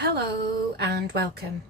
Hello and welcome.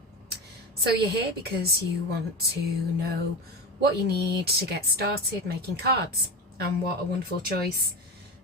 So you're here because you want to know what you need to get started making cards, and what a wonderful choice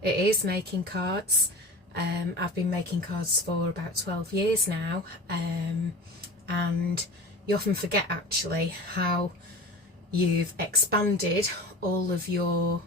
it is making cards. I've been making cards for about 12 years now, and you often forget actually how you've expanded all of your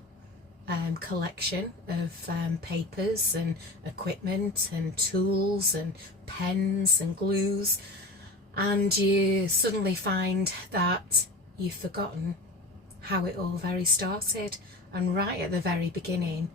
collection of papers and equipment and tools and pens and glues, and you suddenly find that you've forgotten how it all very started. And right at the very beginning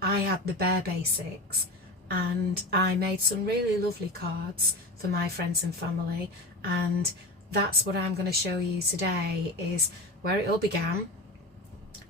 I had the bare basics, and I made some really lovely cards for my friends and family, and that's what I'm going to show you today, is where it all began,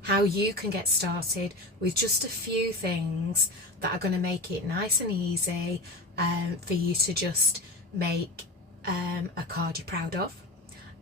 how you can get started with just a few things that are going to make it nice and easy for you to just make a card you're proud of,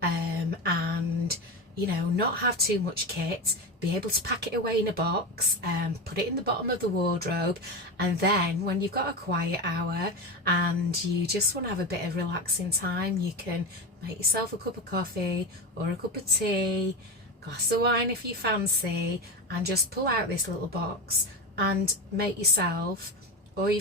and you know, not have too much kit, be able to pack it away in a box, put it in the bottom of the wardrobe, and then when you've got a quiet hour and you just want to have a bit of relaxing time, you can make yourself a cup of coffee or a cup of tea, glass of wine if you fancy, and just pull out this little box and make yourself or your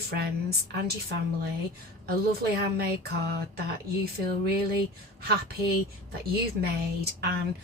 friends and your family a lovely handmade card that you feel really happy that you've made. And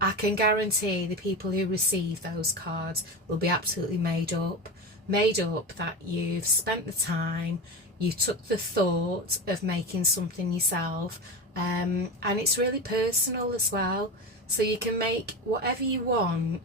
I can guarantee the people who receive those cards will be absolutely made up that you've spent the time, you took the thought of making something yourself, and it's really personal as well. So you can make whatever you want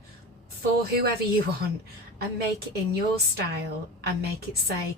for whoever you want, and make it in your style and make it say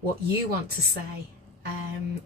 what you want to say.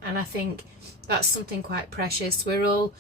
And I think that's something quite precious. We're all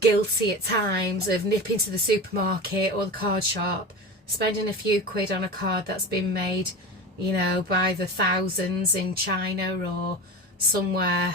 guilty at times of nipping to the supermarket or the card shop, spending a few quid on a card that's been made, you know, by the thousands in China or somewhere,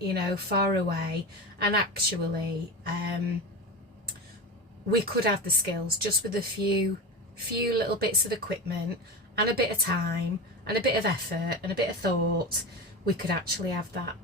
you know, far away. And actually, we could have the skills just with a few little bits of equipment and a bit of time and a bit of effort and a bit of thought. We could actually have that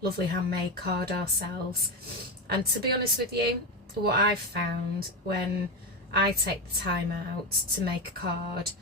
lovely handmade card ourselves. And to be honest with you, what I've found when I take the time out to make a card,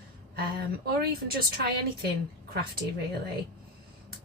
or even just try anything crafty really,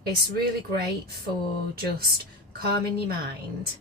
it's really great for just calming your mind,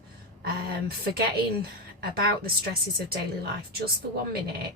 forgetting about the stresses of daily life just for 1 minute,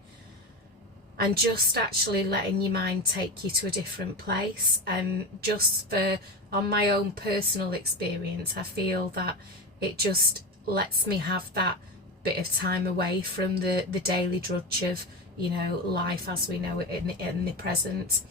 and just actually letting your mind take you to a different place. And just for, on my own personal experience, I feel that it just lets me have that bit of time away from the daily drudge of, you know, life as we know it in the present.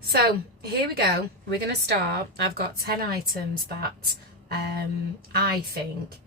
So here we go, we're going to start. I've got 10 items that I think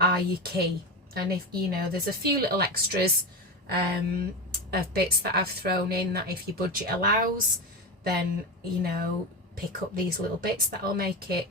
are your key, and if you know, there's a few little extras of bits that I've thrown in that if your budget allows, then you know, pick up these little bits that'll make it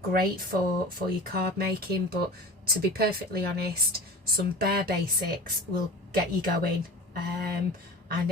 great for your card making. But to be perfectly honest, some bare basics will get you going, and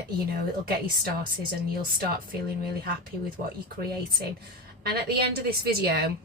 you know, it'll get you started and you'll start feeling really happy with what you're creating. And at the end of this video,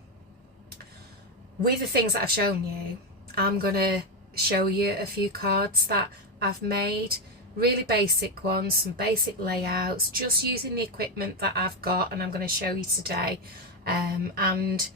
with the things that I've shown you, I'm gonna show you a few cards that I've made, really basic ones, some basic layouts, just using the equipment that I've got, and I'm going to show you today. And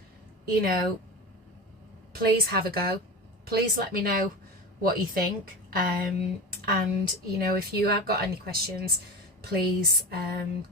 you know, please have a go, please let me know what you think, and you know, if you have got any questions, please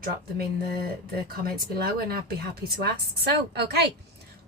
drop them in the comments below and I'd be happy to ask. So okay,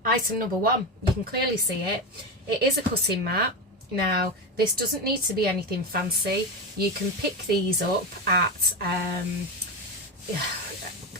item number 1, you can clearly see it is a cutting mat. Now this doesn't need to be anything fancy, you can pick these up at I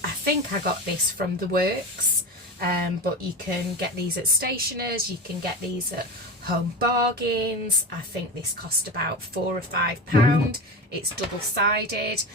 think I got this from the Works, but you can get these at stationers, you can get these at Home Bargains. I think this cost about £4 or £5. It's double-sided.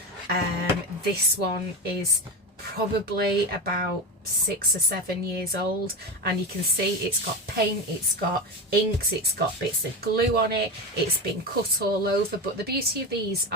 This one is probably about 6 or 7 years old, and you can see it's got paint, it's got inks, it's got bits of glue on it, it's been cut all over. But the beauty of these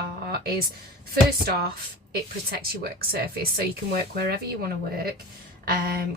is, first off, it protects your work surface, so you can work wherever you want to work.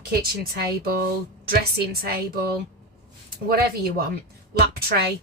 kitchen table, dressing table, whatever you want, lap tray.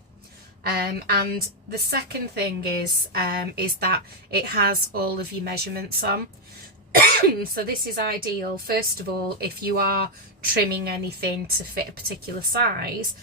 And the second thing is that it has all of your measurements on. So this is ideal, first of all, if you are trimming anything to fit a particular size,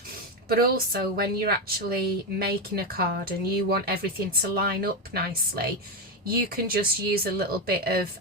but also when you're actually making a card and you want everything to line up nicely, you can just use a little bit of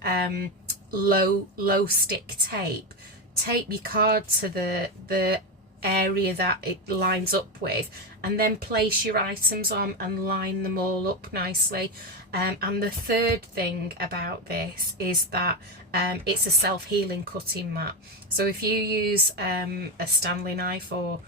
low stick tape your card to the area that it lines up with, and then place your items on and line them all up nicely. And the third thing about this is that it's a self-healing cutting mat. So if you use a Stanley knife, or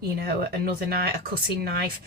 you know, another knife, a cutting knife,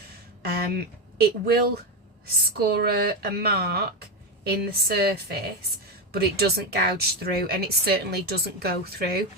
it will score a mark in the surface, but it doesn't gouge through, and it certainly doesn't go through.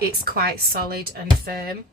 It's quite solid and firm,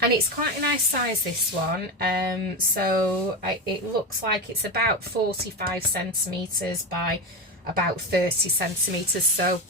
and it's quite a nice size, this one. It looks like it's about 45 centimetres by about 30 centimetres. So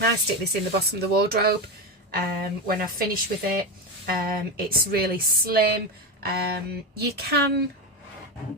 I stick this in the bottom of the wardrobe when I finish with it. It's really slim. You can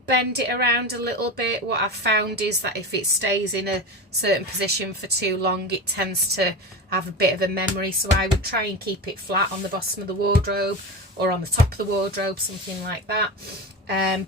bend it around a little bit. What I've found is that if it stays in a certain position for too long, it tends to have a bit of a memory, so I would try and keep it flat on the bottom of the wardrobe or on the top of the wardrobe, something like that.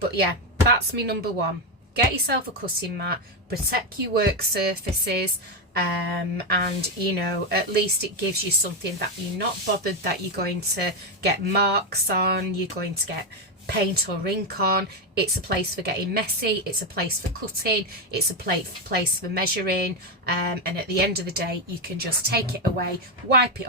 But yeah, that's my number one. Get yourself a cutting mat, protect your work surfaces, and you know, at least it gives you something that you're not bothered that you're going to get marks on, you're going to get paint or ink on. It's a place for getting messy, it's a place for cutting, it's a place for measuring, and at the end of the day you can just take it away, wipe it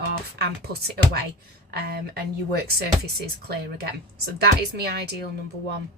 off and put it away, and your work surface is clear again. So that is my ideal number one.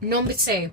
Number two,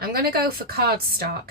I'm going to go for cardstock.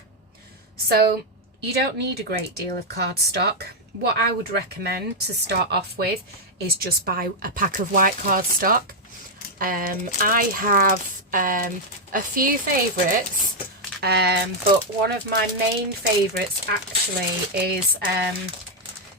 So you don't need a great deal of cardstock. What I would recommend to start off with is just buy a pack of white cardstock. I have a few favourites, but one of my main favourites actually is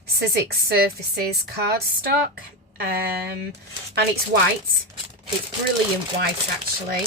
Sizzix Surfaces cardstock, and it's white. It's brilliant white, actually.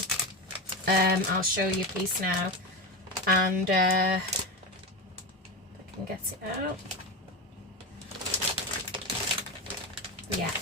I'll show you a piece now, and I can get it out. Yeah.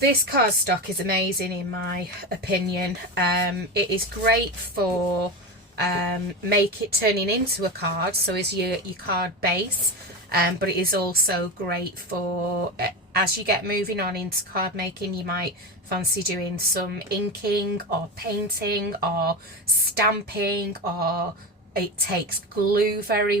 This cardstock is amazing in my opinion. It is great for turning into a card, so is your card base, but it is also great for as you get moving on into card making. You might fancy doing some inking or painting or stamping, or it takes glue very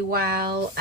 well.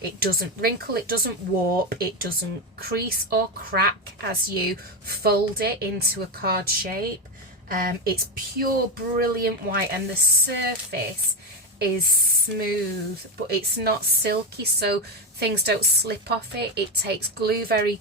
It doesn't wrinkle, it doesn't warp, it doesn't crease or crack as you fold it into a card shape. It's pure brilliant white, and the surface is smooth, but it's not silky, so things don't slip off it. It takes glue very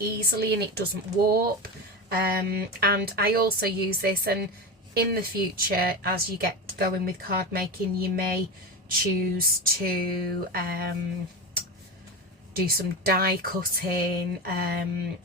easily, and it doesn't warp. And I also use this, and in the future, as you get going with card making, you may choose to do some die cutting, and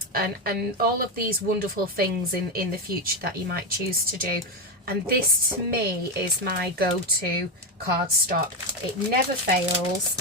all of these wonderful things in the future that you might choose to do. And this to me is my go-to cardstock. It never fails.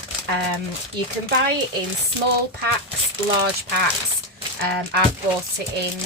You can buy it in small packs, large packs. I've bought it in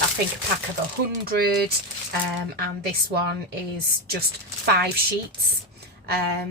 I think a pack of 100, and this one is just 5 sheets.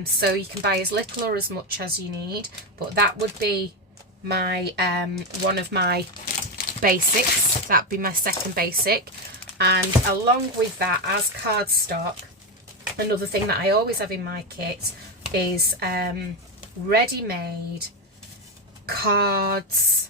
So you can buy as little or as much as you need, but that would be my one of my basics. That'd be my second basic. And along with that, as cardstock, another thing that I always have in my kit is ready-made cards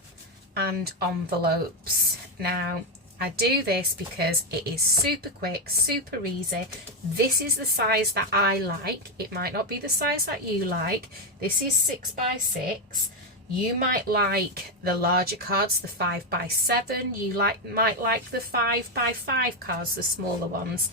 and envelopes. Now, I do this because it is super quick, super easy. This is the size that I like. It might not be the size that you like. This is 6x6. You might like the larger cards, the 5x7. You might like the 5x5 cards, the smaller ones.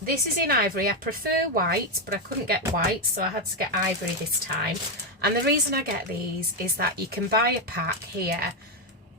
This is in ivory. I prefer white, but I couldn't get white, so I had to get ivory this time. And the reason I get these is that you can buy a pack here.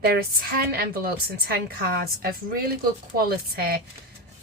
There are 10 envelopes and 10 cards of really good quality,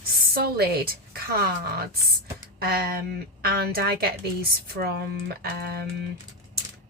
solid cards. And I get these from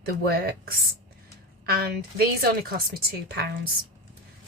the Works. And these only cost me £2.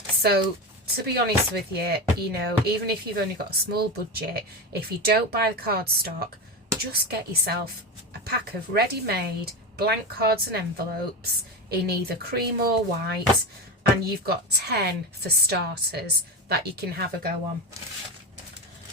So to be honest with you, you know, even if you've only got a small budget, if you don't buy the cardstock, just get yourself a pack of ready-made blank cards and envelopes in either cream or white, and you've got 10 for starters that you can have a go on.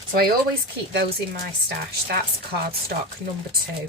So I always keep those in my stash. That's cardstock number 2.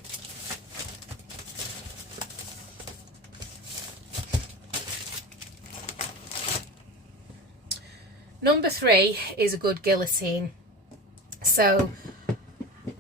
Number 3 is a good guillotine. So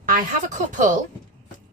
I have a couple.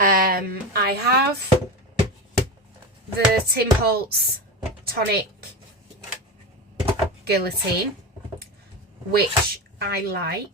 I have the Tim Holtz Tonic guillotine, which I like,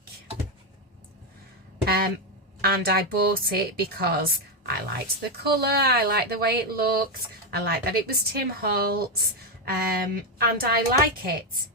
and I bought it because I liked the colour, I liked the way it looked, I liked that it was Tim Holtz, and I like it.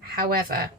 However,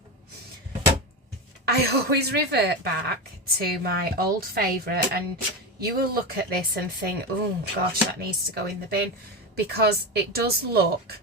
I always revert back to my old favourite, and you will look at this and think, oh gosh, that needs to go in the bin, because it does look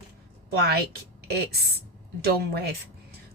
like it's done with.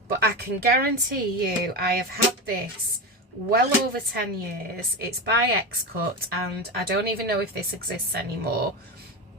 But I can guarantee you I have had this well over 10 years. It's by X-Cut, and I don't even know if this exists anymore,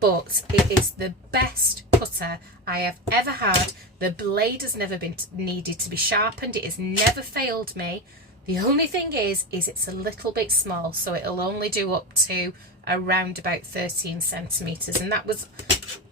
but it is the best cutter I have ever had. The blade has never been needed to be sharpened. It has never failed me. The only thing is it's a little bit small, so it'll only do up to around about 13 centimetres, and that was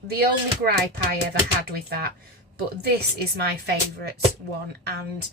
the only gripe I ever had with that. But this is my favourite one, and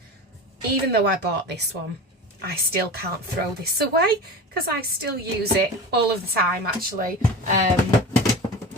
even though I bought this one, I still can't throw this away because I still use it all of the time, actually.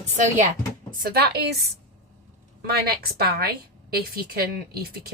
So yeah, so that is my next buy, if you can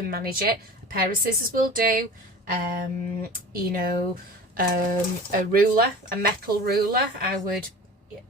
manage it. A pair of scissors will do. You know, a ruler, a metal ruler. I would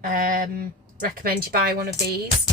recommend you buy one of these.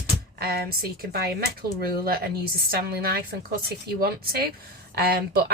So you can buy a metal ruler and use a Stanley knife and cut if you want to. But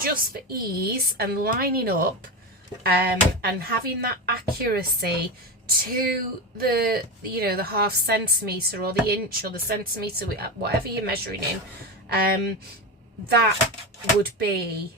just for ease and lining up and having that accuracy to the, you know, the half centimetre or the inch or the centimetre, whatever you're measuring in, that would be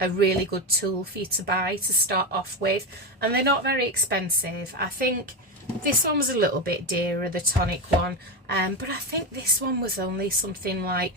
a really good tool for you to buy to start off with. And they're not very expensive. I think this one was a little bit dearer, the Tonic one, but I think this one was only something like,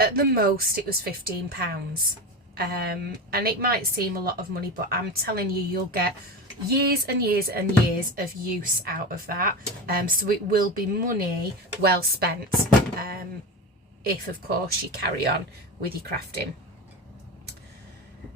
at the most it was £15, and it might seem a lot of money, but I'm telling you, you'll get years and years and years of use out of that. So it will be money well spent, if of course you carry on with your crafting.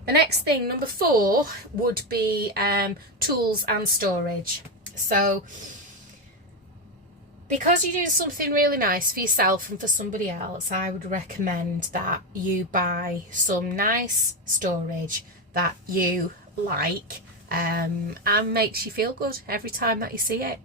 The next thing, number 4, would be tools and storage. So because you're doing something really nice for yourself and for somebody else, I would recommend that you buy some nice storage that you like, and makes you feel good every time that you see it.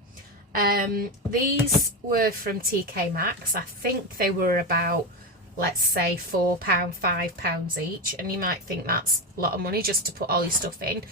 These were from TK Maxx. I think they were about, let's say, £4, £5 each, and you might think that's a lot of money just to put all your stuff in.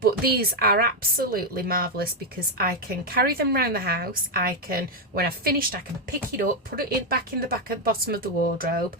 But these are absolutely marvellous because I can carry them around the house. I can, when I've finished, I can pick it up, put it back in the bottom of the wardrobe.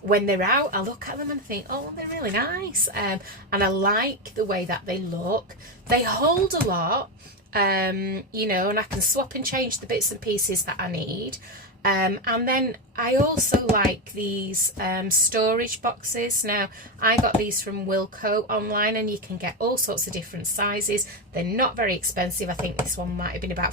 When they're out, I look at them and think, oh, they're really nice. And I like the way that they look. They hold a lot, you know, and I can swap and change the bits and pieces that I need. And then I also like these storage boxes. Now, I got these from Wilko online, and you can get all sorts of different sizes. They're not very expensive. I think this one might have been about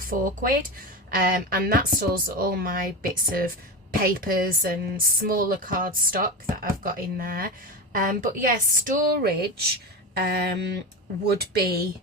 £4. And that stores all my bits of papers and smaller cardstock that I've got in there. But yeah, storage would be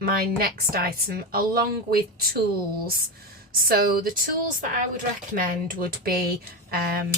my next item, along with tools. So the tools that I would recommend would be a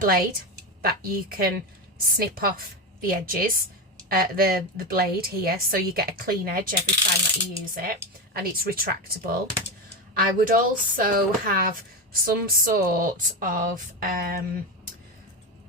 blade that you can snip off the edges, the blade here, so you get a clean edge every time that you use it. and it's retractable. I would also have some sort of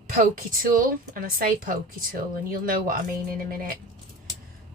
pokey tool, and I say pokey tool and you'll know what I mean in a minute.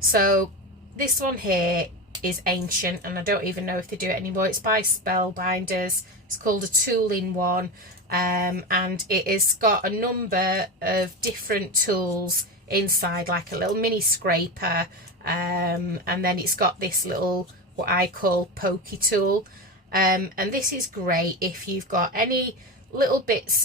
So this one here is ancient, and I don't even know if they do it anymore. It's by Spellbinders. It's called a Tool-in-One, and it has got a number of different tools inside, like a little mini scraper, and then it's got this little, what I call pokey tool, and this is great if you've got any little bits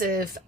of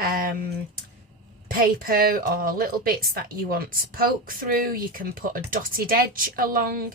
paper or little bits that you want to poke through. You can put a dotted edge along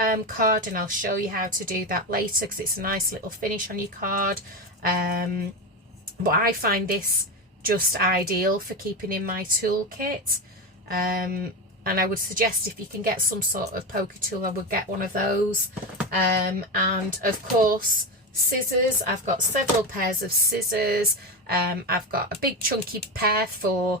card, and I'll show you how to do that later because it's a nice little finish on your card. But I find this just ideal for keeping in my toolkit, and I would suggest if you can get some sort of pokey tool, I would get one of those. And of course scissors. I've got several pairs of scissors. I've got a big chunky pair for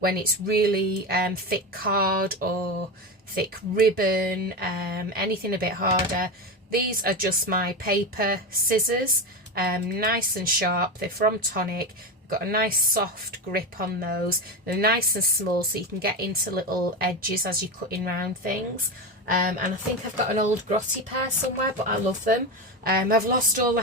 when it's really thick card or thick ribbon, anything a bit harder. These are just my paper scissors, nice and sharp. They're from Tonic. They've got a nice soft grip on those. They're nice and small, so you can get into little edges as you're cutting round things. And I think I've got an old grotty pair somewhere, but I love them. I've lost all the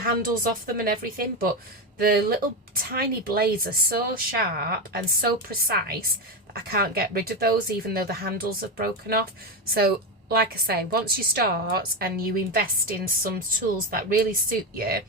handles off them and everything, but the little tiny blades are so sharp and so precise that I can't get rid of those, even though the handles have broken off. So like I say, once you start and you invest in some tools that really suit you,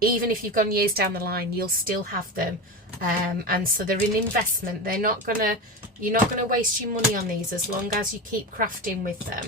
even if you've gone years down the line, you'll still have them. And so they're an investment. You're not gonna waste your money on these as long as you keep crafting with them.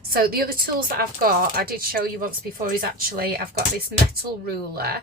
So the other tools that I've got, I did show you once before, is actually I've got this metal ruler,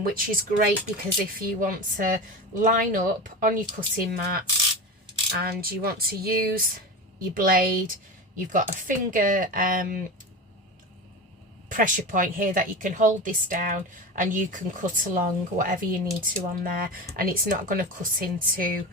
which is great because if you want to line up on your cutting mat and you want to use your blade, you've got a finger pressure point here that you can hold this down and you can cut along whatever you need to on there, and it's not going to cut into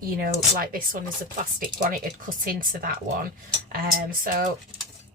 you know, like this one is a plastic one, it'd cut into that one. So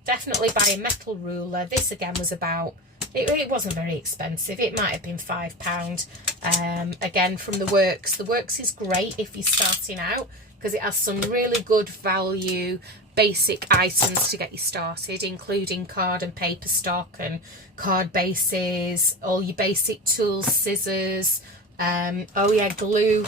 definitely buy a metal ruler. This again was about, it wasn't very expensive, it might have been £5. Again from the Works. The Works is great if you're starting out because it has some really good value basic items to get you started, including card and paper stock and card bases, all your basic tools, scissors, oh yeah, glue,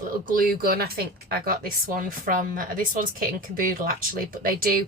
a little glue gun. I think I got this one from this one's Kit and Caboodle actually, but they do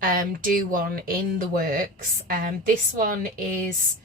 one in the Works. This one is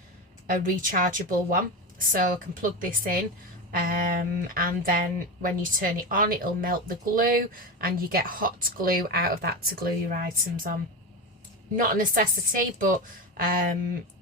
a rechargeable one, so I can plug this in, and then when you turn it on, it'll melt the glue and you get hot glue out of that to glue your items on. Not a necessity, but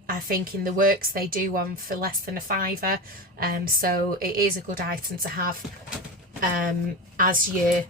I think in the Works they do one for less than £5, so it is a good item to have as you're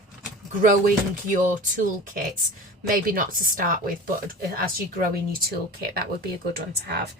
growing your toolkit. Maybe not to start with, but as you're growing your toolkit, that would be a good one to have.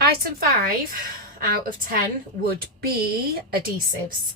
Item 5 out of 10 would be adhesives.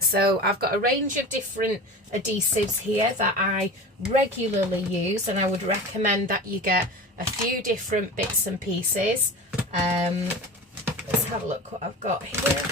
So I've got a range of different adhesives here that I regularly use, and I would recommend that you get a few different bits and pieces. Let's have a look what I've got here.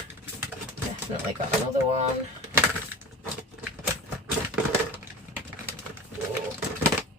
Definitely got another one.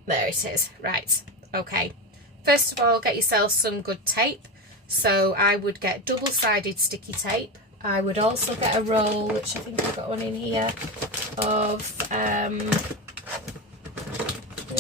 There it is. Right, okay. First of all, get yourself some good tape. So I would get double-sided sticky tape. I would also get a roll, which I think I've got one in here, of,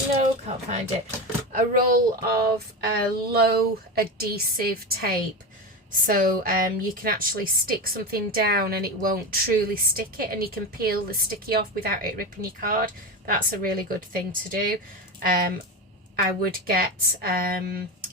no, can't find it. A roll of low adhesive tape. So you can actually stick something down and it won't truly stick it, and you can peel the sticky off without it ripping your card. That's a really good thing to do. I would get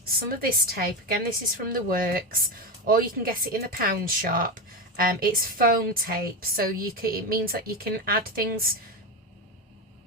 some of this tape. Again, this is from the Works, or you can get it in the pound shop. It's foam tape, so it means that you can add things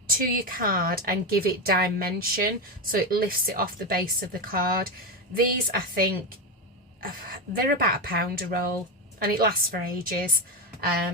to your card and give it dimension, so it lifts it off the base of the card. These, I think, they're about £1 a roll, and it lasts for ages.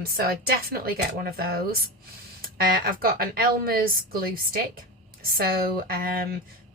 So I definitely get one of those. I've got an Elmer's glue stick, so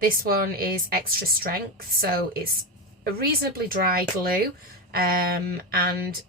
This one is extra strength, so it's a reasonably dry glue, and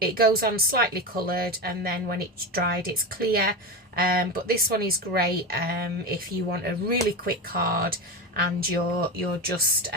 it goes on slightly coloured, and then when it's dried it's clear. But this one is great if you want a really quick card and you're just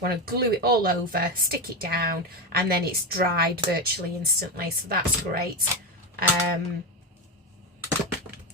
want to glue it all over, stick it down, and then it's dried virtually instantly, so that's great.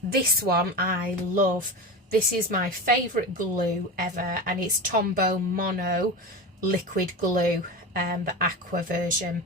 This one I love. This is my favourite glue ever, and it's Tombow Mono liquid glue, the aqua version.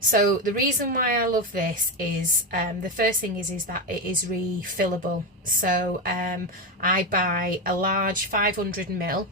So the reason why I love this is, the first thing is that it is refillable. So I buy a large 500ml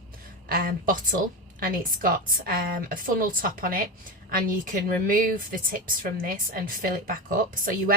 bottle, and it's got a funnel top on it, and you can remove the tips from this and fill it back up. So you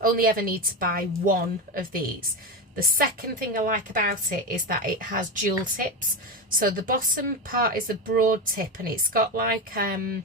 only ever need to buy one of these. The second thing I like about it is that it has dual tips. So the bottom part is a broad tip, and it's got like a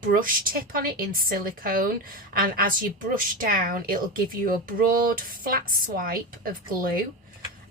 brush tip on it in silicone, and as you brush down it'll give you a broad flat swipe of glue,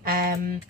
and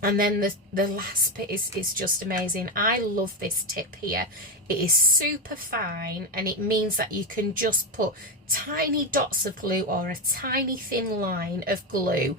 then the last bit is just amazing. I love this tip here. It is super fine, and it means that you can just put tiny dots of glue or a tiny thin line of glue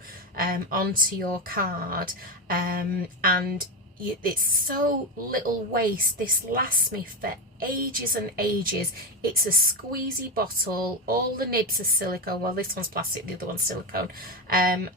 onto your card, and it's so little waste. This lasts me for ages and ages. It's a squeezy bottle. All the nibs are silicone. Well, this one's plastic, the other one's silicone. And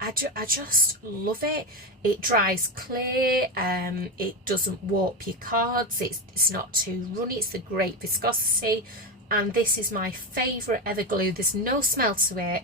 I just love it. It dries clear. It doesn't warp your cards. It's not too runny. It's a great viscosity. And this is my favourite ever glue. There's no smell to it.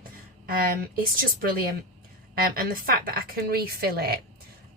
It's just brilliant. And the fact that I can refill it,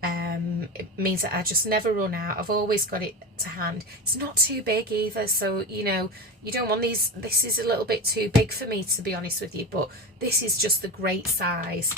it means that I just never run out. I've always got it to hand. It's not too big either, so you know, you don't want these. This is a little bit too big for me, to be honest with you, but this is just a great size.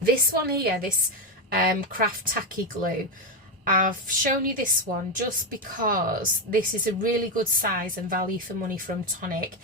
This one here, this craft tacky glue, I've shown you this one just because this is a really good size and value for money from Tonic,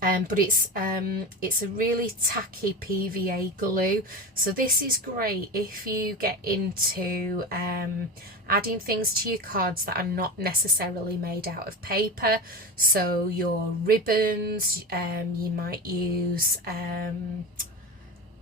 but it's a really tacky PVA glue. So this is great if you get into adding things to your cards that are not necessarily made out of paper. So your ribbons, you might use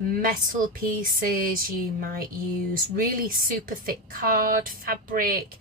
metal pieces, you might use really super thick card fabric,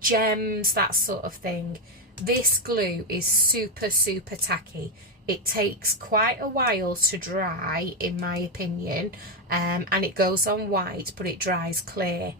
gems, that sort of thing. This glue is super tacky. It takes quite a while to dry, in my opinion, and it goes on white but it dries clear.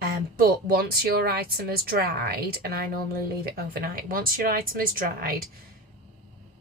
But once your item has dried, and I normally leave it overnight, once your item is dried,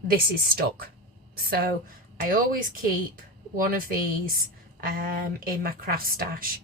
this is stuck. So I always keep one of these in my craft stash,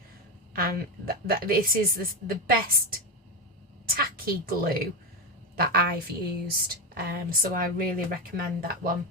and this is the best tacky glue that I've used, so I really recommend that one.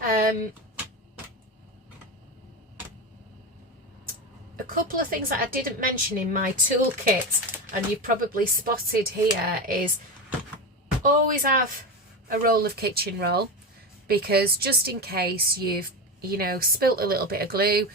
A couple of things that I didn't mention in my toolkit, and you probably spotted here, is always have a roll of kitchen roll, because just in case you've spilt a little bit of glue,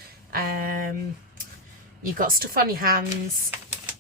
you've got stuff on your hands,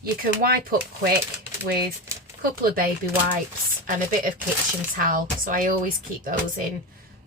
you can wipe up quick with a couple of baby wipes and a bit of kitchen towel. So I always keep those in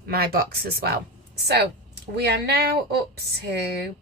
my box as well. So we are now up to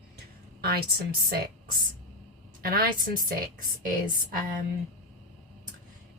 item 6, and item 6 is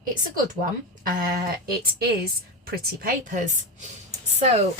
it's a good one. It is pretty papers. So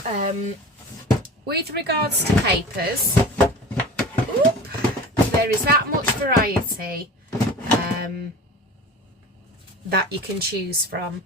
with regards to papers, there is that much variety that you can choose from.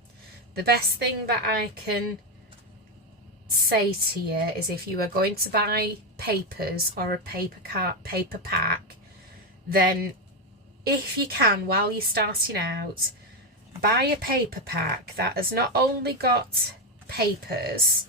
The best thing that I can say to you is, if you are going to buy papers or a paper pack, then if you can, while you're starting out, buy a paper pack that has not only got papers,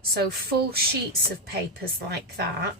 so full sheets of papers like that.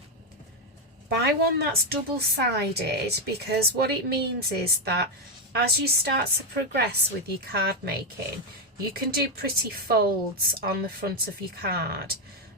Buy one that's double-sided, because what it means is that as you start to progress with your card making, you can do pretty folds on the front of your card.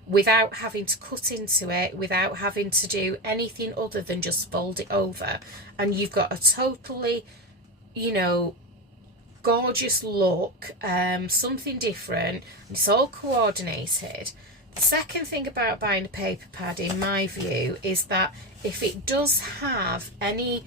without having to cut into it, without having to do anything other than just fold it over, and you've got a totally, you know, gorgeous look, something different, and it's all coordinated. The second thing about buying a paper pad, in my view, is that if it does have any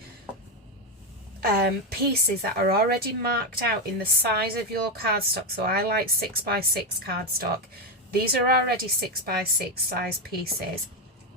pieces that are already marked out in the size of your cardstock, so I like 6x6 cardstock, these are already 6x6 size pieces,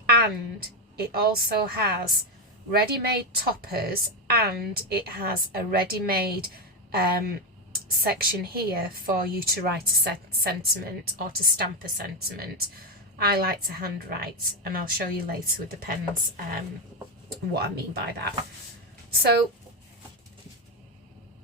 and it also has ready-made toppers, and it has a ready-made section here for you to write a sentiment or to stamp a sentiment. I like to handwrite, and I'll show you later with the pens what I mean by that. So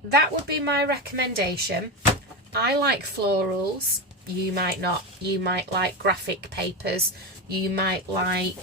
that would be my recommendation. I like florals. You might not. You might like graphic papers. You might like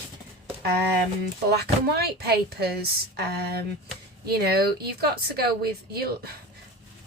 black and white papers. You know, you've got to go with you.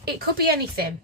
It could be anything.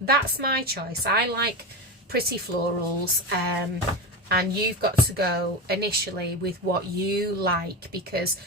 That's my choice. I like pretty florals, and you've got to go initially with what you like, because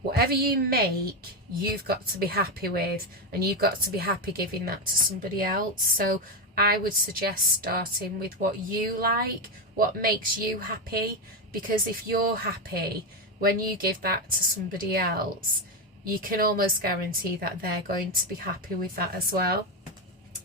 whatever you make, you've got to be happy with, and you've got to be happy giving that to somebody else. So I would suggest starting with what you like, what makes you happy, because if you're happy when you give that to somebody else, you can almost guarantee that they're going to be happy with that as well.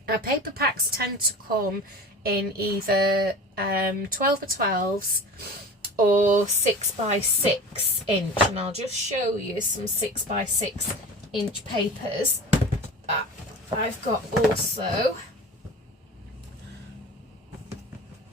Now, paper packs tend to come in either 12x12s or 6x6 inch, and I'll just show you some 6x6 inch papers that I've got also.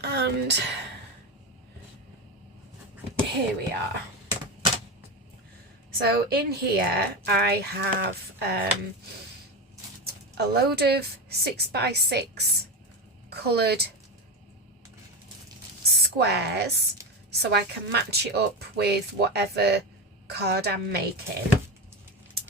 And here we are. So in here I have a load of 6x6 coloured squares, so I can match it up with whatever card I'm making.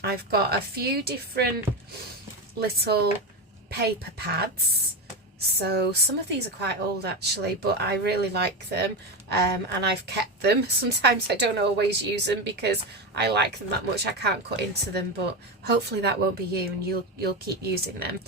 I've got a few different little paper pads. So some of these are quite old actually, but I really like them, and I've kept them. Sometimes I don't always use them because I like them that much I can't cut into them, but hopefully that won't be you, and you'll keep using them.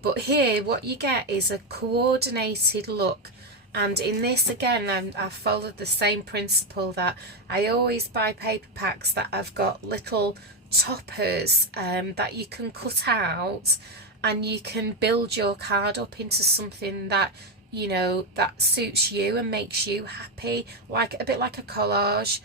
But here what you get is a coordinated look, and in this again I've followed the same principle that I always buy paper packs that have got little toppers that you can cut out, and you can build your card up into something that, you know, that suits you and makes you happy, like a bit like a collage.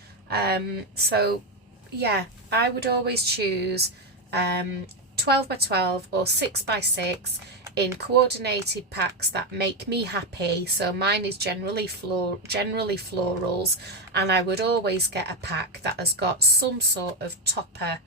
So yeah, I would always choose 12x12 or 6x6 in coordinated packs that make me happy. So mine is generally florals, and I would always get a pack that has got some sort of topper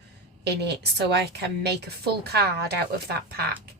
in it, so I can make a full card out of that pack.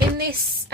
In this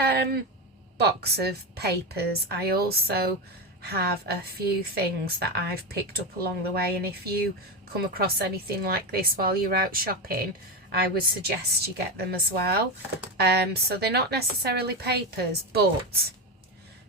box of papers I also have a few things that I've picked up along the way, and if you come across anything like this while you're out shopping, I would suggest you get them as well. So they're not necessarily papers, but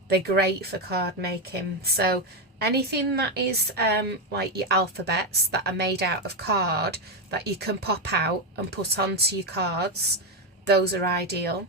they're great for card making. So anything that is like your alphabets that are made out of card that you can pop out and put onto your cards, those are ideal.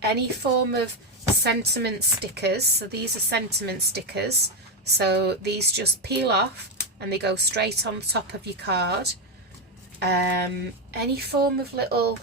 Any form of sentiment stickers, so these are sentiment stickers, so these just peel off and they go straight on the top of your card. Any form of little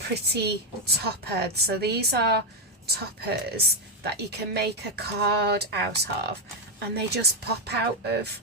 pretty topper, so these are toppers that you can make a card out of, and they just pop out of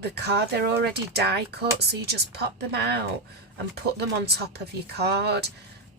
the card. They're already die cut, so you just pop them out and put them on top of your card.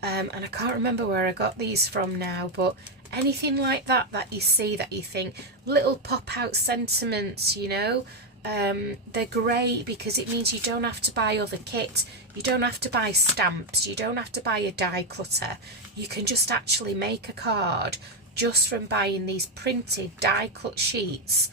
And I can't remember where I got these from now, but anything like that that you see that you think, little pop out sentiments, you know, they're great because it means you don't have to buy other kit, you don't have to buy stamps, you don't have to buy a die cutter. You can just actually make a card just from buying these printed die cut sheets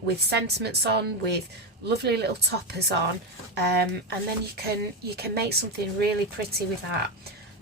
with sentiments on, with lovely little toppers on, and then you can make something really pretty with that.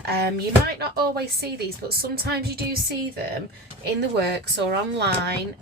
You might not always see these, but sometimes you do see them in the works or online.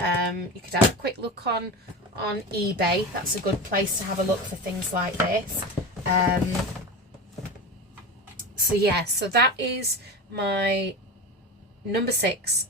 You could have a quick look on eBay. That's a good place to have a look for things like this. So yeah, so that is my number 6,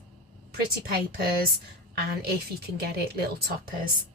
pretty papers, and if you can get it, little toppers.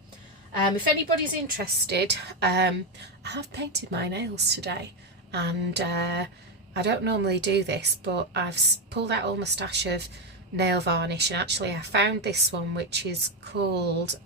If anybody's interested, I have painted my nails today, and I don't normally do this, but I've pulled out all my stash of nail varnish, and actually I found this one, which is called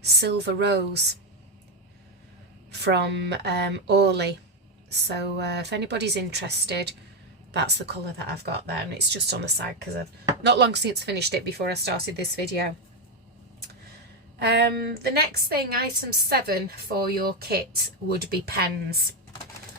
Silver Rose from Orly. So if anybody's interested, that's the colour that I've got there, and it's just on the side because I've not long since finished it before I started this video. The next thing, item 7 for your kit, would be pens.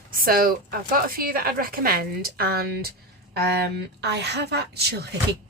So I've got a few that I'd recommend, and I have actually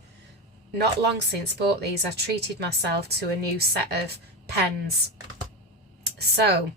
not long since bought these. I treated myself to a new set of pens. So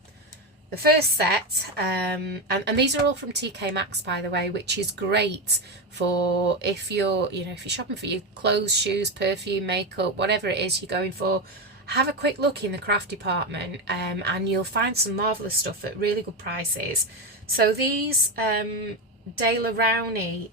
the first set, and these are all from TK Maxx, by the way, which is great for if you're, if you're shopping for your clothes, shoes, perfume, makeup, whatever it is you're going for. Have a quick look in the craft department, and you'll find some marvellous stuff at really good prices. So these De La Rowney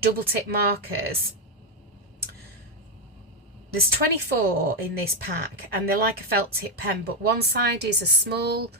double tip markers, there's 24 in this pack, and they're like a felt tip pen, but one side is a small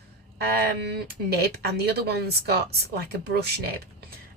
nib and the other one's got like a brush nib.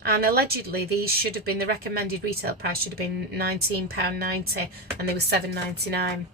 And allegedly these should have been, the recommended retail price should have been £19.90, and they were £7.99.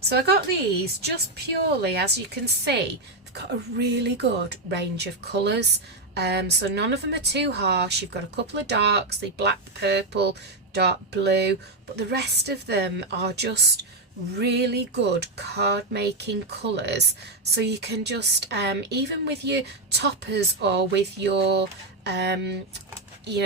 So I got these just purely, as you can see, they've got a really good range of colours. So none of them are too harsh. You've got a couple of darks, the black, purple, dark blue, but the rest of them are just really good card making colours. So you can just, even with your toppers or with your,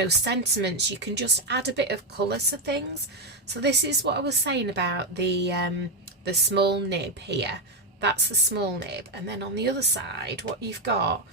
sentiments, you can just add a bit of colour to things. So this is what I was saying about the small nib here. That's the small nib, and then on the other side, what you've got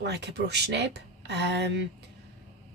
like a brush nib.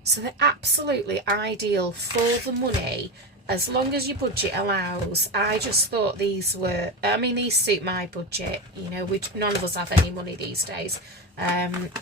So they're absolutely ideal for the money, as long as your budget allows. I just thought these were, these suit my budget. None of us have any money these days,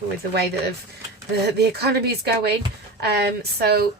with the way that the economy is going. So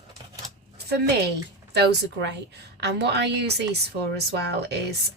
for me, those are great. And what I use these for as well is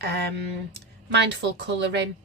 mindful colouring.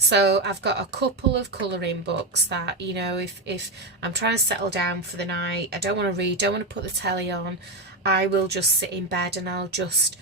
So I've got a couple of colouring books that, if I'm trying to settle down for the night, I don't want to read, don't want to put the telly on, I will just sit in bed and I'll just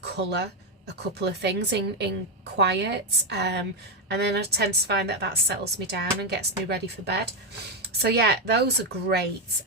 colour a couple of things in quiet, and then I tend to find that settles me down and gets me ready for bed. So yeah, those are great.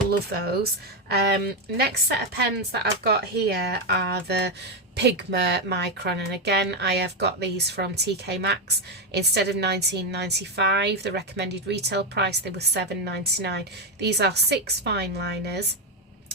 Love those. Next set of pens that I've got here are the Pigma Micron, and again I have got these from TK Maxx. Instead of £19.95, the recommended retail price, they were £7.99. These are 6 fine liners.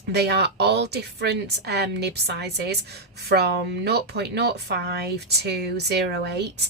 They are all different nib sizes from 0.05 to 0.8,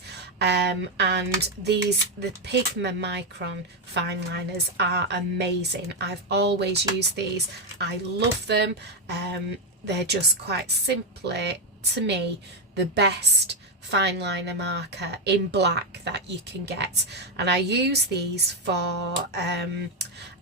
and the Pigma Micron fine liners are amazing. I've always used these. I love them. They're just quite simply, to me, the best fine liner marker in black that you can get, and I use these for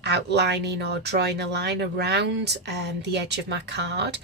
outlining or drawing a line around the edge of my card,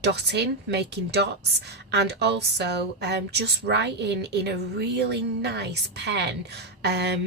dotting, making dots, and also just writing in a really nice pen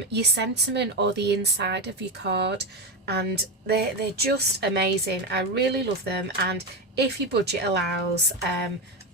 your sentiment or the inside of your card. And they're just amazing. I really love them, and if your budget allows,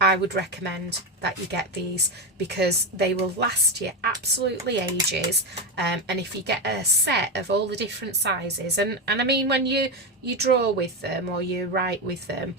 I would recommend that you get these, because they will last you absolutely ages. And if you get a set of all the different sizes, and I mean, when you draw with them or you write with them,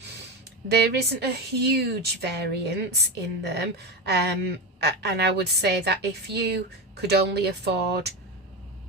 there isn't a huge variance in them, and I would say that if you could only afford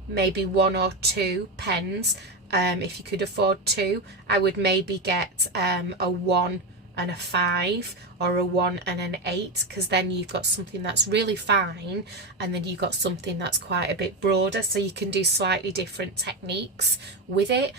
maybe 1 or 2 pens, if you could afford 2, I would maybe get a 1 and a 5, or a 1 and an 8, because then you've got something that's really fine, and then you've got something that's quite a bit broader, so you can do slightly different techniques with it.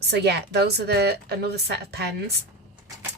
So yeah, those are another set of pens.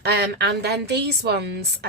And then these ones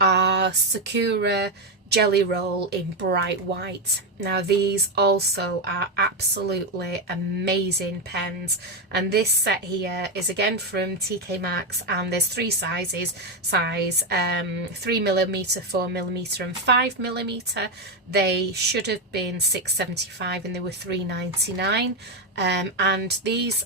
are Sakura Jelly Roll in bright white. Now these also are absolutely amazing pens, and this set here is again from TK Maxx, and there's 3 sizes, size 3mm, 4mm and 5mm. They should have been £6.75 and they were £3.99. And these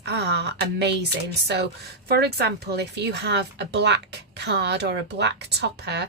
are amazing. So for example, if you have a black card or a black topper,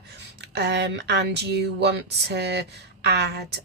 and you want to add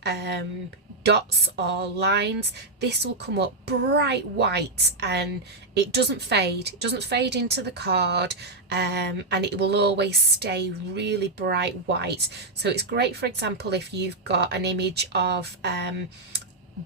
dots or lines, this will come up bright white, and it doesn't fade into the card, and it will always stay really bright white. So it's great, for example, if you've got an image of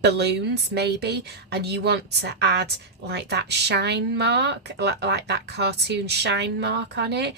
balloons maybe, and you want to add like that shine mark, like that cartoon shine mark on it,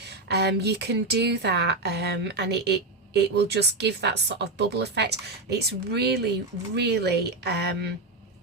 you can do that, and it will just give that sort of bubble effect. It's really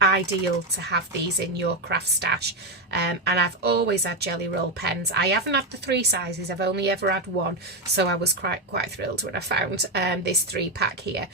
ideal to have these in your craft stash. And I've always had jelly roll pens. I haven't had the 3 sizes, I've only ever had 1, so I was quite thrilled when I found this 3-pack here.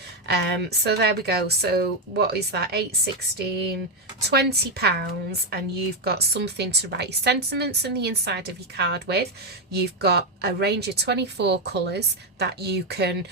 So there we go. So what is that, 8, 16, £20, and you've got something to write sentiments in the inside of your card with. You've got a range of 24 colours that you can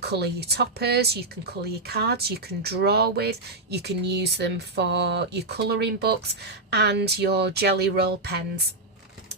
colour your toppers, you can colour your cards, you can draw with, you can use them for your colouring books and your jelly roll pens,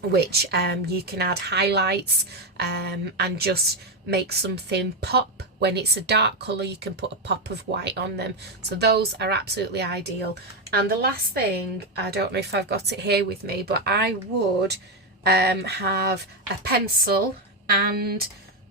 which you can add highlights and just make something pop. When it's a dark colour, you can put a pop of white on them. So those are absolutely ideal. And the last thing, I don't know if I've got it here with me, but I would have a pencil and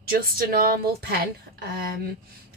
just a normal pen.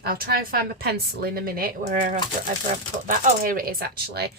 I'll try and find my pencil in a minute, wherever I've put that. Oh, here it is actually.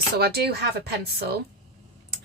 So I do have a pencil.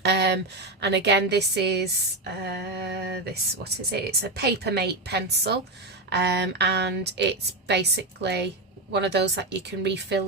And again, this is what is it? It's a Papermate pencil, and it's basically one of those that you can refill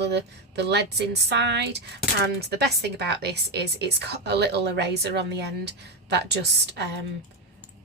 the leads inside. And the best thing about this is it's got a little eraser on the end that just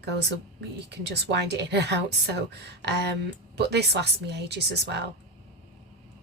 goes, you can just wind it in and out. So but this lasts me ages as well.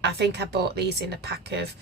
I think I bought these in a pack of,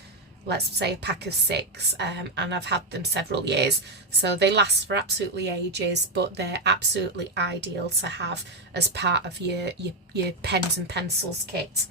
let's say a pack of 6, and I've had them several years, so they last for absolutely ages, but they're absolutely ideal to have as part of your pens and pencils kit.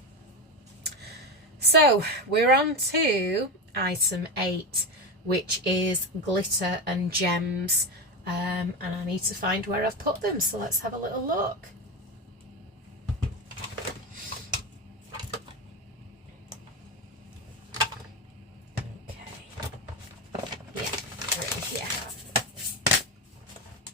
So we're on to item 8, which is glitter and gems, and I need to find where I've put them, so let's have a little look.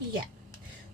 Yeah,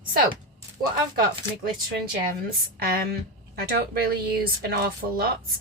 so what I've got for my glitter and gems, I don't really use an awful lot.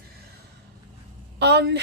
On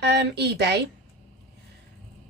eBay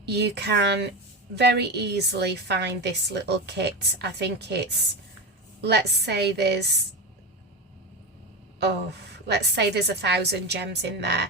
you can very easily find this little kit. I think it's, let's say there's 1,000 gems in there.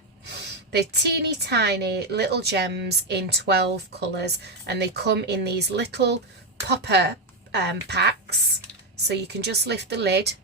They're teeny tiny little gems in 12 colours, and they come in these little popper packs, so you can just lift the lid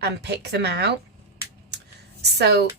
and pick them out. So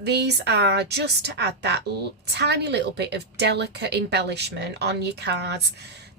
these are just to add that tiny little bit of delicate embellishment on your cards.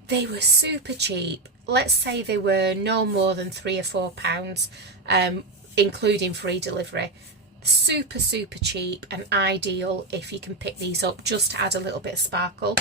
They were super cheap. Let's say they were no more than £3 or £4, including free delivery. Super cheap and ideal if you can pick these up just to add a little bit of sparkle.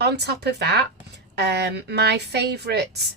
On top of that, my favourite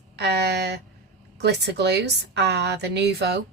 glitter glues are the Nuvo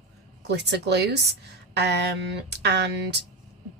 glitter glues, and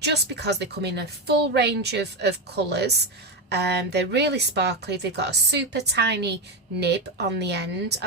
just because they come in a full range of colours, They're really sparkly. They've got a super tiny nib on the end.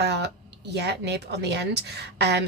Nib on the end.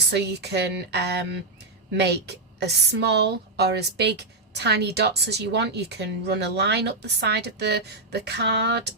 So you can make as small or as big tiny dots as you want. You can run a line up the side of the card.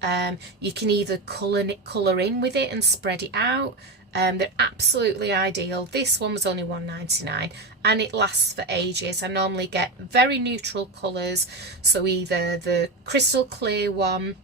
You can either colour in with it and spread it out. They're absolutely ideal. This one was only £1.99 and it lasts for ages. I normally get very neutral colours, so either the crystal clear one,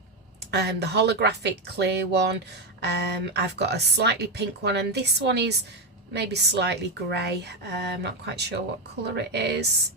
the holographic clear one, I've got a slightly pink one, and this one is maybe slightly grey. I'm not quite sure what colour it is.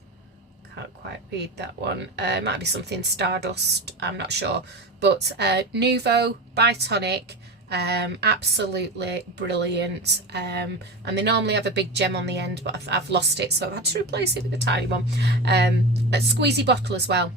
Can't quite read that one. It might be something Stardust, I'm not sure. But Nouveau by Tonic, absolutely brilliant. And they normally have a big gem on the end, but I've lost it, so I've had to replace it with a tiny one. A squeezy bottle as well.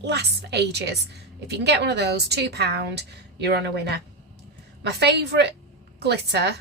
Lasts for ages. If you can get one of those, £2, you're on a winner. My favourite glitter,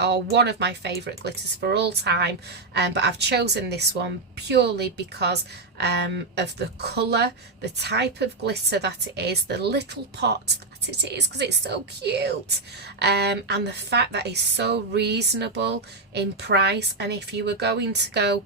or one of my favourite glitters for all time, but I've chosen this one purely because of the colour, the type of glitter that it is, the little pot that it is, because it's so cute, and the fact that it's so reasonable in price. And if you were going to go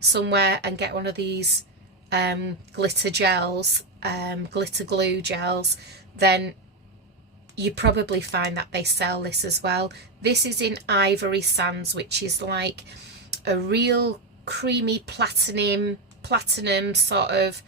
somewhere and get one of these glitter gels, glitter glue gels, then you probably find that they sell this as well. This is in Ivory Sands, which is like a real creamy platinum sort of,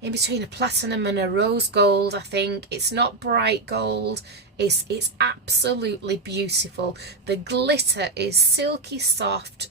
in between a platinum and a rose gold, I think. It's not bright gold. It's absolutely beautiful. The glitter is silky soft,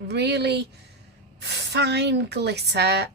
really fine glitter,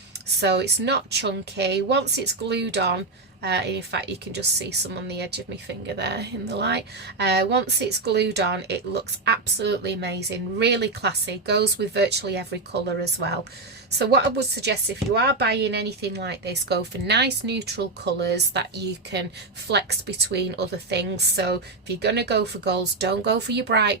so it's not chunky. Once it's glued on, in fact you can just see some on the edge of my finger there in the light. Once it's glued on, it looks absolutely amazing, really classy, goes with virtually every colour as well. So what I would suggest, if you are buying anything like this, go for nice neutral colours that you can flex between other things. So if you're going to go for golds, don't go for your bright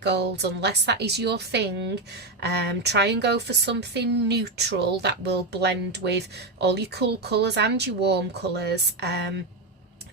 golds unless that is your thing. Try and go for something neutral that will blend with all your cool colours and your warm colours.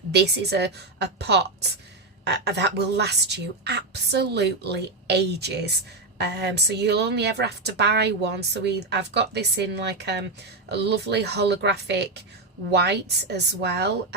This is a pot that will last you absolutely ages. So you'll only ever have to buy one. So I've got this in like a lovely holographic white as well.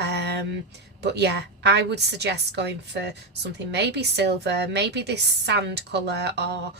But yeah, I would suggest going for something maybe silver, maybe this sand colour, or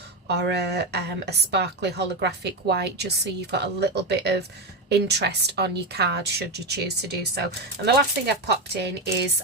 a sparkly holographic white, just so you've got a little bit of interest on your card should you choose to do so. And the last thing I've popped in is,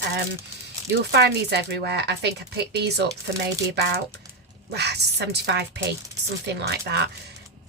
you'll find these everywhere. I think I picked these up for maybe about 75p, something like that.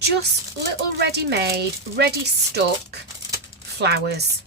Just little ready-made, ready-stuck flowers.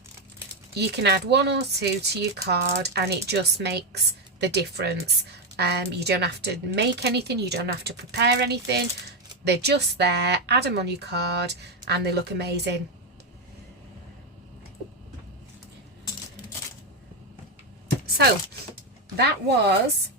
You can add one or two to your card and it just makes the difference. You don't have to make anything, you don't have to prepare anything. They're just there, add them on your card and they look amazing. So that was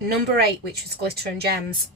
number 8, which was glitter and gems.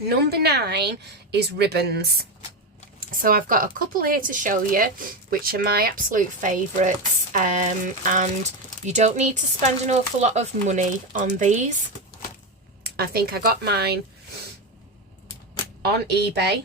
Number 9 is ribbons. So I've got a couple here to show you, which are my absolute favourites, and you don't need to spend an awful lot of money on these. I think I got mine on eBay.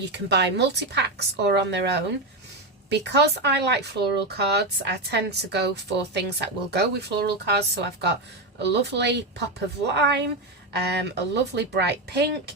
You can buy multi-packs or on their own. Because I like floral cards, I tend to go for things that will go with floral cards. So I've got a lovely pop of lime, a lovely bright pink,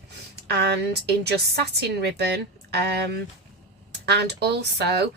and in just satin ribbon. And also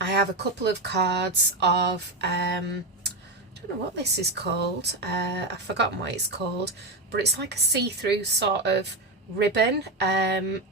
I have a couple of cards of, I don't know what this is called, I've forgotten what it's called, but it's like a see-through sort of ribbon, and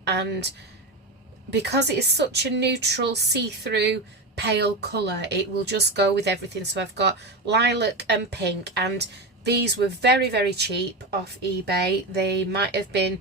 because it is such a neutral see-through pale colour, it will just go with everything. So I've got lilac and pink, and these were very, very cheap off eBay. They might have been,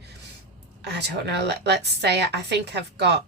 I don't know, let's say I think I've got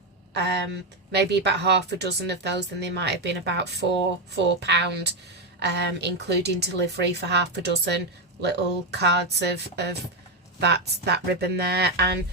maybe about half a dozen of those, and they might have been about £4, including delivery for half a dozen little cards of that ribbon there. And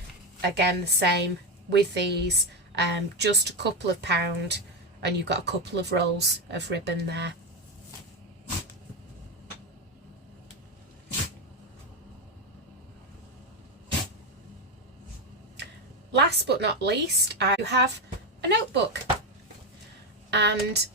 again, the same with these, just a couple of pound and you've got a couple of rolls of ribbon there. Last but not least, I have a notebook, and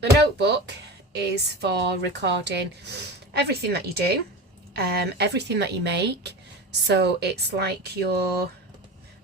the notebook is for recording everything that you do, everything that you make. So it's like your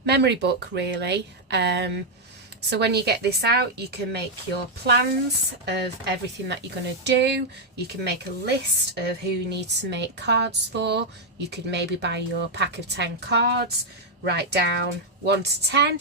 memory book, really. So when you get this out, you can make your plans of everything that you're going to do. You can make a list of who you need to make cards for. You could maybe buy your pack of 10 cards, write down 1 to 10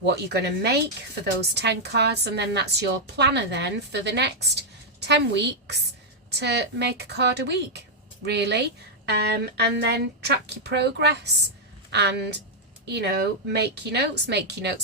what you're going to make for those 10 cards, and then that's your planner then for the next 10 weeks to make a card a week, really. And then track your progress, and you know, make your notes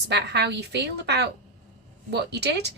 about how you feel about what you did.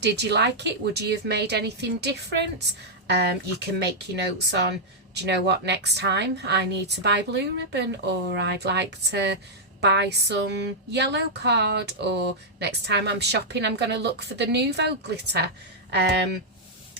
Did you like it? Would you have made anything different? You can make your notes on, do you know what, next time I need to buy blue ribbon, or I'd like to buy some yellow card, or next time I'm shopping I'm going to look for the Nouveau glitter.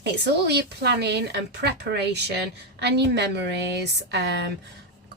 It's all your planning and preparation and your memories,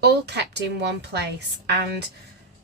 all kept in one place. And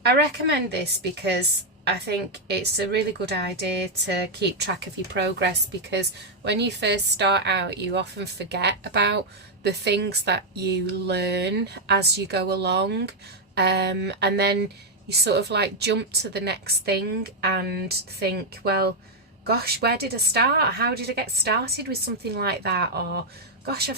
I recommend this because I think it's a really good idea to keep track of your progress, because when you first start out you often forget about the things that you learn as you go along, and then you sort of like jump to the next thing and think, well, gosh, where did I start? How did I get started with something like that? Or gosh, I've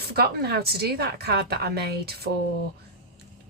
forgotten how to do that card that I made for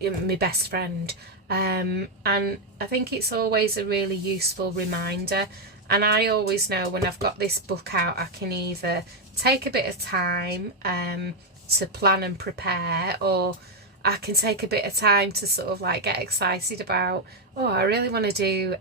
my best friend. And I think it's always a really useful reminder. And I always know when I've got this book out, I can either take a bit of time to plan and prepare, or I can take a bit of time to sort of like get excited about, oh, I really want to do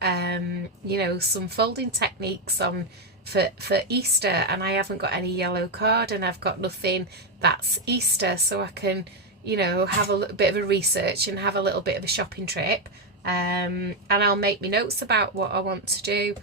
you know, some folding techniques on for Easter, and I haven't got any yellow card and I've got nothing that's Easter, so I can, you know, have a little bit of a research and have a little bit of a shopping trip, and I'll make me notes about what I want to do,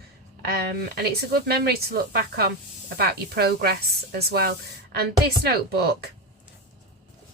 and it's a good memory to look back on about your progress as well. And this notebook,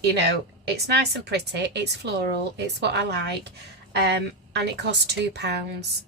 you know, it's nice and pretty, it's floral, it's what I like, and it costs £2.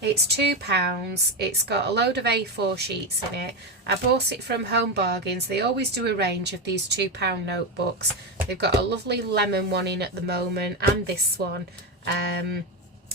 It's £2. It's got a load of A4 sheets in it. I bought it from Home Bargains. They always do a range of these £2 notebooks. They've got a lovely lemon one in at the moment, and this one. And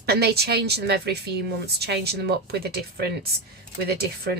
they change them every few months, changing them up with a different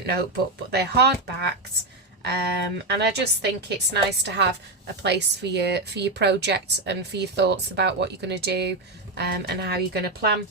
notebook. But they're hard-backed, and I just think it's nice to have a place for your project and for your thoughts about what you're going to do, and how you're going to plan.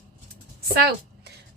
So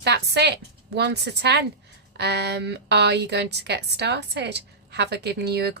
that's it. 1 to 10. Are you going to get started? Have I given you a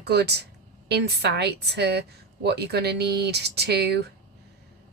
good insight to what you're going to need to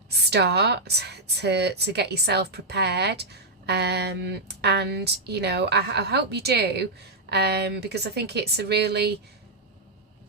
start to get yourself prepared? And you know, I hope you do, because I think it's a really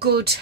good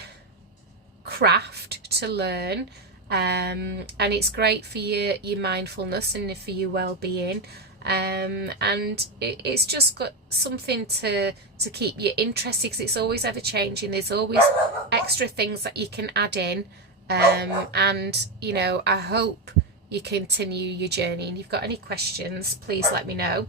craft to learn. And it's great for your mindfulness and for your well-being, and it's just got something to keep you interested, because it's always ever changing. There's always extra things that you can add in, and you know, I hope you continue your journey. And if you've got any questions, please let me know.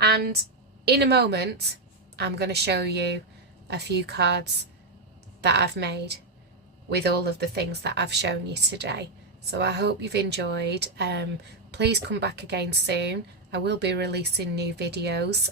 And in a moment I'm going to show you a few cards that I've made with all of the things that I've shown you today. So I hope you've enjoyed. Please come back again soon. I will be releasing new videos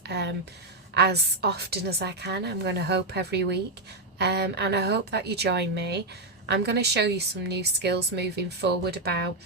as often as I can. I'm going to hope every week, and I hope that you join me. I'm going to show you some new skills moving forward about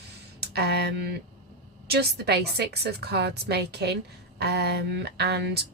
just the basics of cards making, and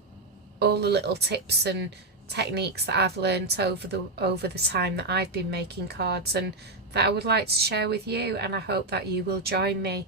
all the little tips and techniques that I've learnt over the time that I've been making cards, and that I would like to share with you, and I hope that you will join me.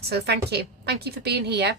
So thank you for being here,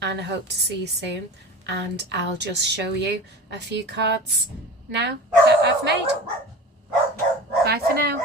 and I hope to see you soon. And I'll just show you a few cards now that I've made. Bye for now.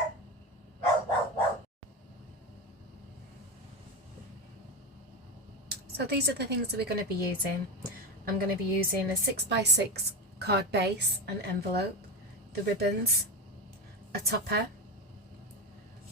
So these are the things that we're going to be using. I'm going to be using a 6x6 card base and envelope, the ribbons, a topper,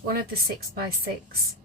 one of the 6x6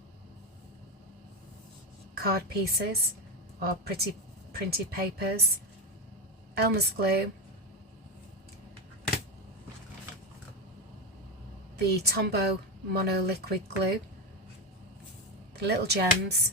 card pieces or pretty printed papers, Elmer's glue, the Tombow mono liquid glue, the little gems,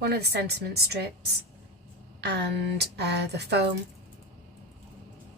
one of the sentiment strips, and the foam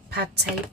pad tape,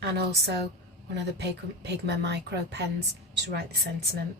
and also one of the Pigma micro pens to write the sentiment.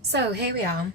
So here we are.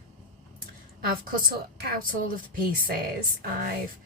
I've cut out all of the pieces. I've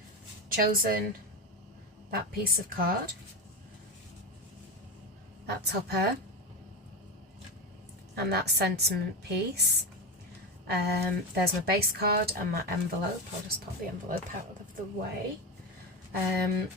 chosen that piece of card, that topper, and that sentiment piece. There's my base card and my envelope. I'll just pop the envelope out of the way. I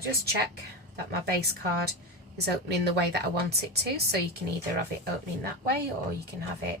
just check that my base card is opening the way that I want it to, so you can either have it opening that way or you can have it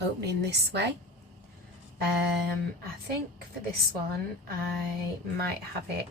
opening this way. I think for this one I might have it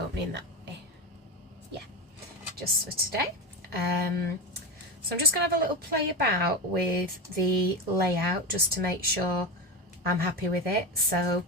opening that way, yeah, just for today. So I'm just going to have a little play about with the layout just to make sure I'm happy with it. So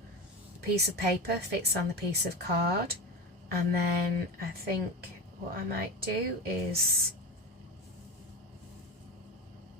the piece of paper fits on the piece of card, and then I think what I might do is,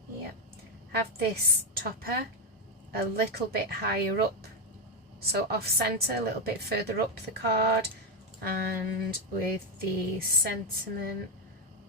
yeah, have this topper a little bit higher up, so off centre, a little bit further up the card, and with the sentiment,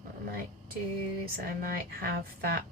what I might do is I might have that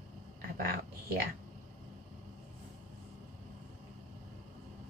about here.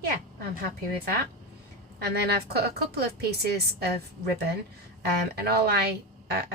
Yeah, I'm happy with that. And then I've cut a couple of pieces of ribbon, and all I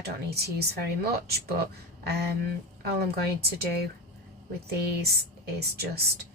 don't need to use very much, but all I'm going to do with these is just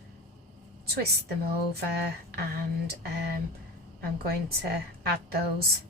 twist them over, and I'm going to add those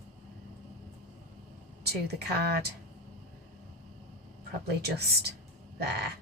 to the card, probably just there.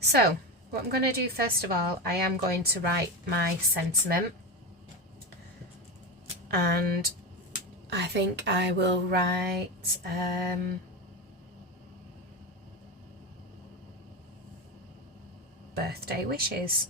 So what I'm going to do first of all, I am going to write my sentiment, and I think I will write birthday wishes,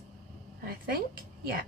I think, yeah.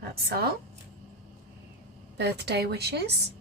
That's all. Birthday wishes.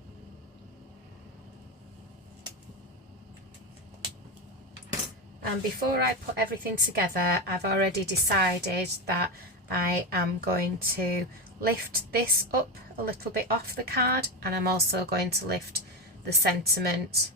And before I put everything together, I've already decided that I am going to lift this up a little bit off the card, and I'm also going to lift the sentiment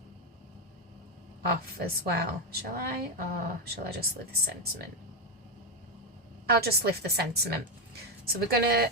off as well. Shall I, or shall I just lift the sentiment? I'll just lift the sentiment. So we're going to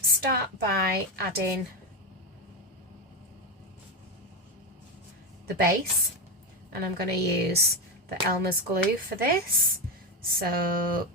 start by adding the base, and I'm going to use the Elmer's glue for this. So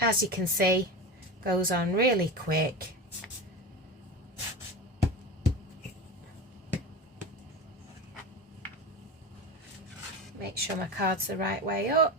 as you can see, goes on really quick. Make sure my card's the right way up.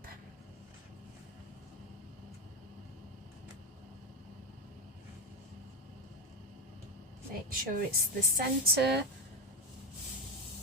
Make sure it's the center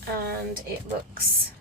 and it looks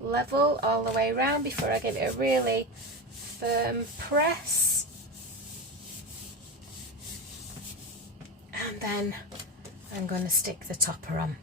level all the way around before I give it a really firm press. And then I'm going to stick the topper on.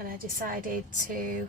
And I decided to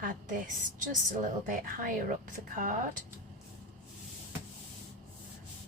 add this just a little bit higher up the card.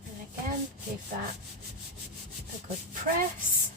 And again, give that a good press.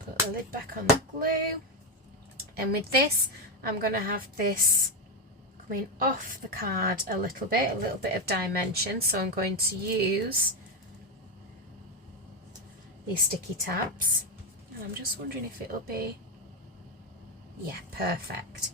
Put the lid back on the glue. And with this, I'm going to have this coming off the card a little bit of dimension, so I'm going to use these sticky tabs. And I'm just wondering if it'll be, yeah, perfect.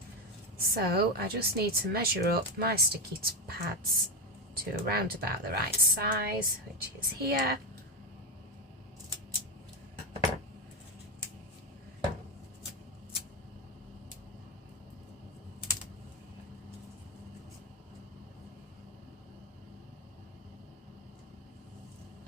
So I just need to measure up my sticky pads to around about the right size, which is here.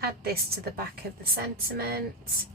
Add this to the back of the sentiment.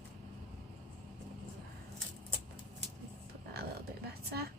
Put that a little bit better.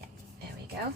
Yeah, there we go.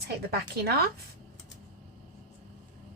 Take the backing off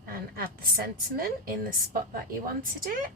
and add the sentiment in the spot that you wanted it.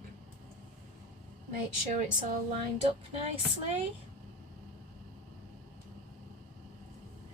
Make sure it's all lined up nicely.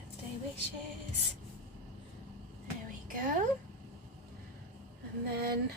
Birthday wishes. There we go. And then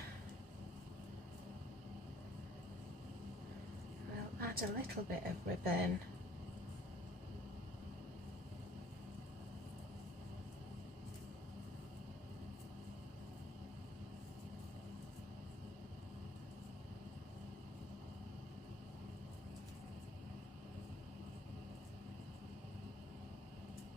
we'll add a little bit of ribbon.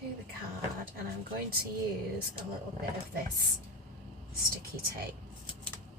To the card, and I'm going to use a little bit of this sticky tape.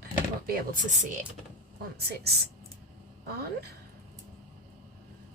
I won't be able to see it once it's on,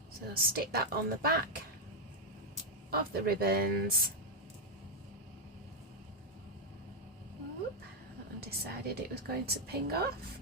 so I'll stick that on the back of the ribbons. Oop, I decided it was going to ping off,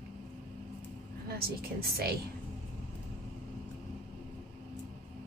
and as you can see,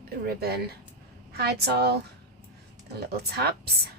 the ribbon hides all the little tabs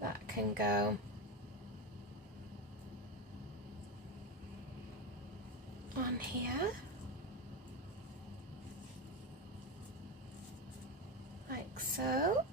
that can go on here, like so.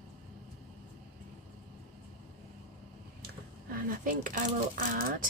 And I think I will add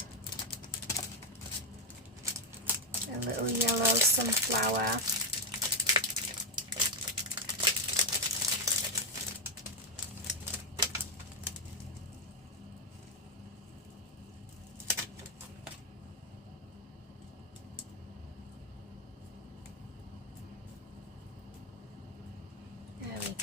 a little yellow sunflower .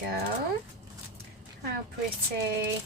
Go. How pretty.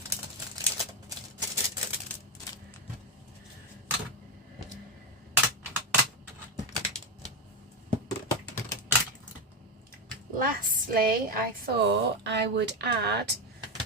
Lastly, I thought I would add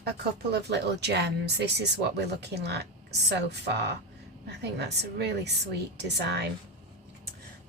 a couple of little gems. This is what we're looking like so far. I think that's a really sweet design.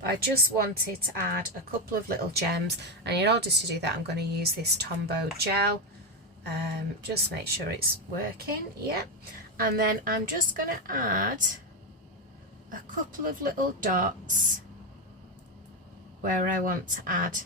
I just wanted to add a couple of little gems, and in order to do that I'm going to use this Tombow gel. Just make sure it's working. Yeah, and then I'm just going to add a couple of little dots where I want to add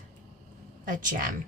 a gem,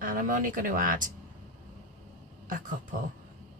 and I'm only going to add a couple,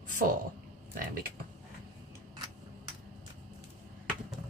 4. There we go.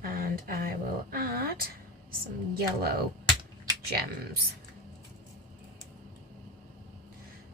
And I will add some yellow gems.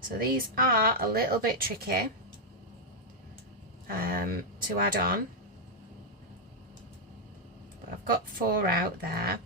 So these are a little bit tricky to add on, but I've got 4 out there.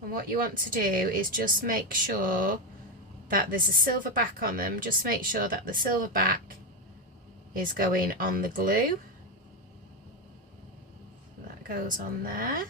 And what you want to do is just make sure that there's a silver back on them. Just make sure that the silver back is going on the glue. So that goes on there.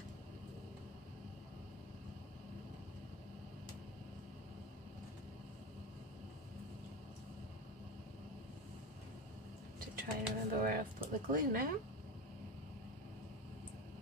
Trying to remember where I've put the glue now.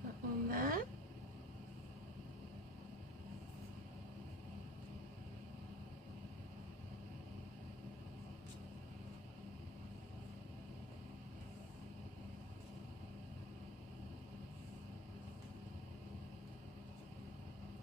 That one there.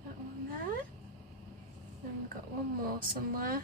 That one there. And we've got one more somewhere.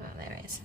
Oh, there it is.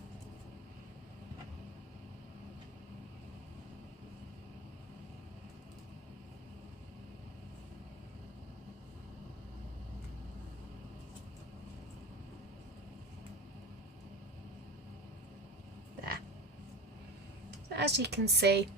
as you can see,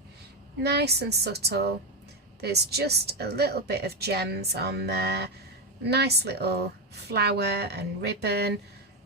nice and subtle. There's just a little bit of gems on there, nice little flower and ribbon,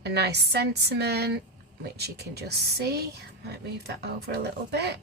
a nice sentiment which you can just see. Might move that over a little bit.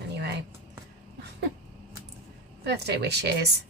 Anyway, birthday wishes.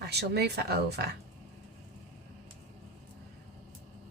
I shall move that over.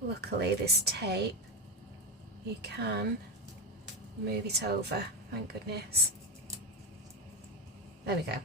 Luckily this tape, you can move it over, thank goodness. There we go.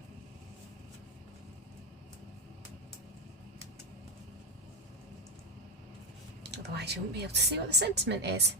Otherwise you wouldn't be able to see what the sentiment is.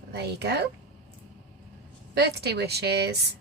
But there you go. Birthday wishes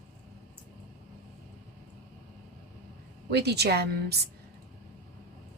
with your gems,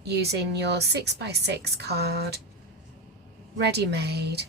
using your 6x6 card, ready-made,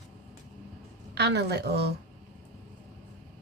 and a little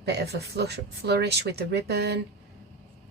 bit of a flourish with the ribbon.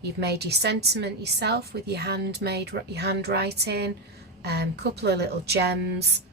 You've made your sentiment yourself with your handwriting, couple of little gems.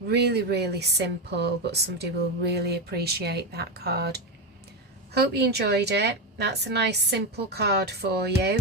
Really simple, but somebody will really appreciate that card. Hope you enjoyed it. That's a nice simple card for you,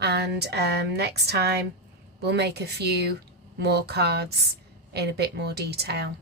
and next time we'll make a few more cards in a bit more detail.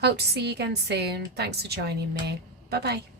Hope to see you again soon. Thanks for joining me. Bye bye.